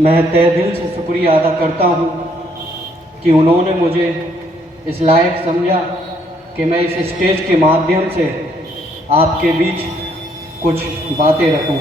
मैं तहे दिल से शुक्रिया अदा करता हूँ कि उन्होंने मुझे इस लायक समझा कि मैं इस स्टेज के माध्यम से आपके बीच कुछ बातें रखूं।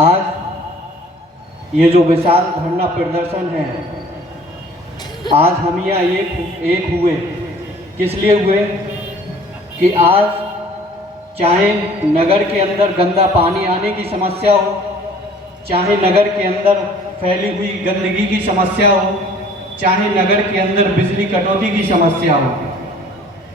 आज ये जो विशाल धरना प्रदर्शन है, आज हम यहाँ एक हुए किस लिए हुए कि आज चाहे नगर के अंदर गंदा पानी आने की समस्या हो, चाहे नगर के अंदर फैली हुई गंदगी की समस्या हो, चाहे नगर के अंदर बिजली कटौती की समस्या हो,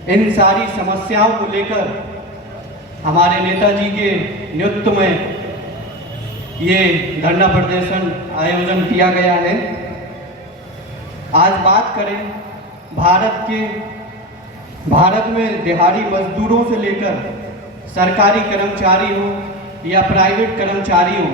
इन सारी समस्याओं को लेकर हमारे नेताजी के नेतृत्व में ये धरना प्रदर्शन आयोजन किया गया है। आज बात करें भारत में दिहाड़ी मजदूरों से लेकर सरकारी कर्मचारी हो या प्राइवेट कर्मचारी हो,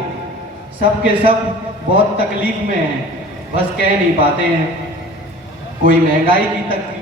सब के सब बहुत तकलीफ में हैं, बस कह नहीं पाते हैं। कोई महंगाई की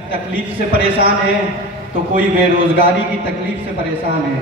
तकलीफ से परेशान है, तो कोई बेरोजगारी की तकलीफ से परेशान है,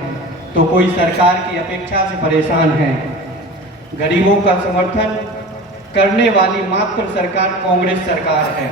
तो कोई सरकार की अपेक्षा से परेशान है। गरीबों का समर्थन करने वाली मात्र सरकार कांग्रेस सरकार है।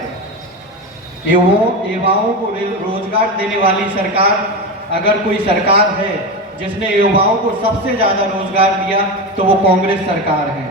युवाओं को रोजगार देने वाली सरकार अगर कोई सरकार है जिसने युवाओं को सबसे ज़्यादा रोजगार दिया तो वो कांग्रेस सरकार है।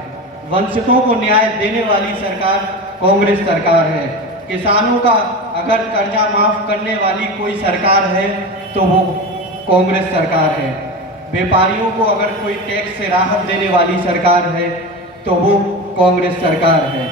वंचितों को न्याय देने वाली सरकार कांग्रेस सरकार है। किसानों का अगर कर्जा माफ करने वाली कोई सरकार है तो वो कांग्रेस सरकार है। व्यापारियों को अगर कोई टैक्स से राहत देने वाली सरकार है तो वो कांग्रेस सरकार है।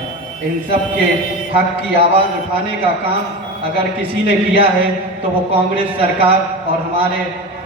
इन सब के हक की आवाज़ उठाने का काम अगर किसी ने किया है तो वो कांग्रेस सरकार और हमारे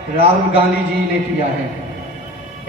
राहुल गांधी जी ने किया है।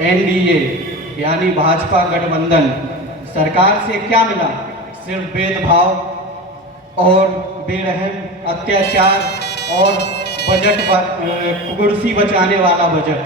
एनडीए यानी भाजपा गठबंधन सरकार से क्या मिला? सिर्फ भेदभाव और बेरहम अत्याचार और बजट कुर्सी बचाने वाला बजट।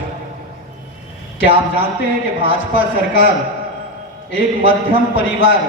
क्या आप जानते हैं कि भाजपा सरकार एक मध्यम परिवार,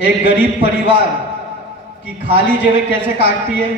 एक गरीब परिवार की खाली जगह कैसे काटती है?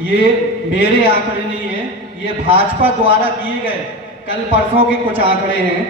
ये मेरे आंकड़े नहीं है, ये भाजपा द्वारा दिए गए कल परसों के कुछ आंकड़े हैं।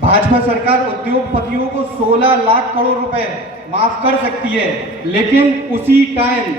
भाजपा सरकार उद्योगपतियों को 16 लाख करोड़ रुपए माफ कर सकती है, लेकिन उसी टाइम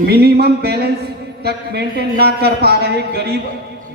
मिनिमम बैलेंस तक मेंटेन ना कर पा रहे गरीब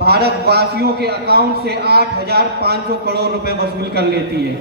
भारतवासियों के अकाउंट से 8,500 करोड़ रुपए वसूल कर लेती है।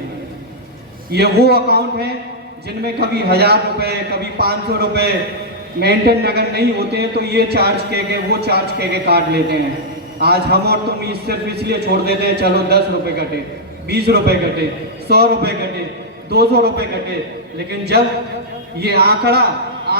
ये वो अकाउंट है जिनमें कभी 1,000 रुपए, कभी 500 रुपए मेंटेन अगर नहीं होते हैं तो ये चार्ज के वो चार्ज के काट लेते हैं। आज हम और तुम सिर्फ इसलिए छोड़ देते हैं, चलो 10 रुपए कटे, 20 रुपए कटे, 100 रुपए कटे, 200 रुपए कटे, लेकिन जब ये आंकड़ा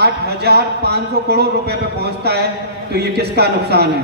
8,500 करोड़ रुपए पे पहुंचता है तो ये किसका नुकसान है?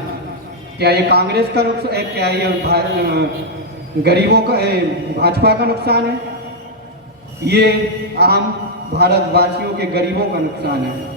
क्या ये कांग्रेस का नुकसान है? क्या ये गरीबों का, भाजपा का नुकसान है? ये आम भारतवासियों के गरीबों का नुकसान है।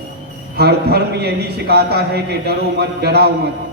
हर धर्म यही सिखाता है कि डरो मत, डराओ मत,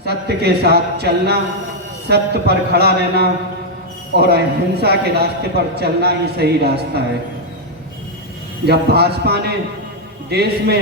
सत्य के साथ चलना, सत्य पर खड़ा रहना और अहिंसा के रास्ते पर चलना ही सही रास्ता है। जब भाजपा ने देश में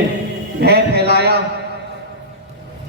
भय फैलाया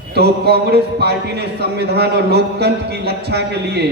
तो कांग्रेस पार्टी ने संविधान और लोकतंत्र की रक्षा के लिए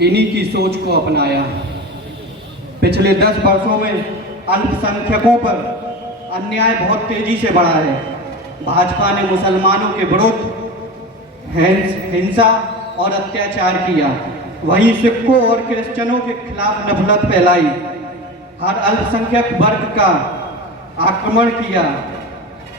इन्हीं की सोच को अपनाया। पिछले 10 वर्षों में अल्पसंख्यकों पर अन्याय बहुत तेजी से बढ़ा है। भाजपा ने मुसलमानों के विरुद्ध हिंसा और अत्याचार किया, वहीं सिखों और क्रिश्चियनों के खिलाफ नफरत फैलाई, हर अल्पसंख्यक वर्ग का आक्रमण किया।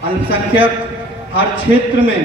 अल्पसंख्यक हर क्षेत्र में,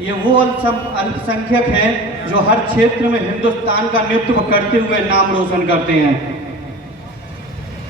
ये वो अल्पसंख्यक हैं जो हर क्षेत्र में हिंदुस्तान का नेतृत्व करते हुए नाम रोशन करते हैं।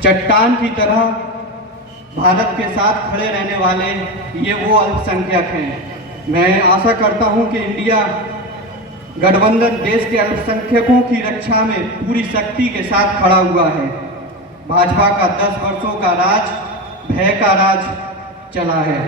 चट्टान की तरह भारत के साथ खड़े रहने वाले ये वो अल्पसंख्यक हैं। मैं आशा करता हूं कि इंडिया गठबंधन देश के अल्पसंख्यकों की रक्षा में पूरी शक्ति के साथ खड़ा हुआ है। भाजपा का 10 वर्षों का राज भय का राज चला है।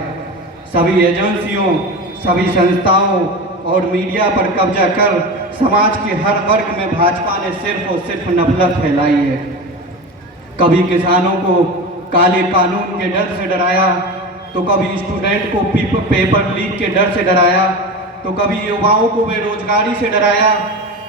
सभी एजेंसियों, सभी संस्थाओं और मीडिया पर कब्जा कर समाज के हर वर्ग में भाजपा ने सिर्फ और सिर्फ नफरत फैलाई है। कभी किसानों को काले कानून के डर से डराया, तो कभी स्टूडेंट को पेपर लीक के डर से डराया, तो कभी युवाओं को बेरोजगारी से डराया,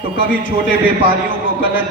तो कभी छोटे व्यापारियों को गलत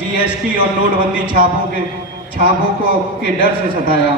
जीएसटी और नोटबंदी छापों के डर से सताया,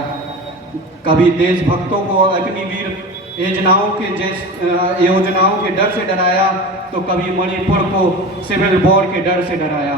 कभी देशभक्तों को अग्निवीर योजनाओं के डर से डराया, तो कभी मणिपुर को सिविल वॉर के डर से डराया।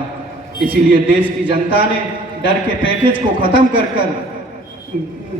इसीलिए देश की जनता ने डर के पैकेज को खत्म कर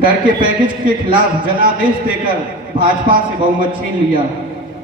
डर के पैकेज के खिलाफ जनादेश देकर भाजपा से बहुमत छीन लिया।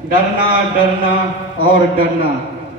डरना डरना और डरना,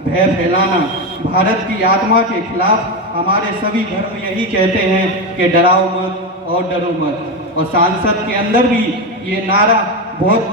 भय फैलाना भारत की आत्मा के खिलाफ। हमारे सभी धर्म यही कहते हैं कि डराओ मत और डरो मत। और सांसद के अंदर भी ये नारा बहुत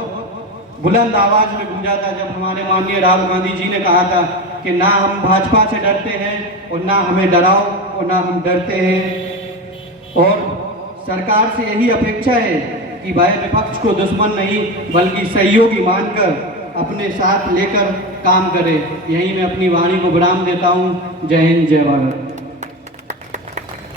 बुलंद आवाज में गूंजा था जब हमारे माननीय राहुल गांधी जी ने कहा था कि ना हम भाजपा से डरते हैं और ना हमें डराओ और ना हम डरते हैं। और सरकार से यही अपेक्षा है कि भाई विपक्ष को दुश्मन नहीं बल्कि सहयोगी मानकर अपने साथ लेकर काम करे। यही मैं अपनी वाणी को विराम देता हूँ। जय हिंद, जय भारत।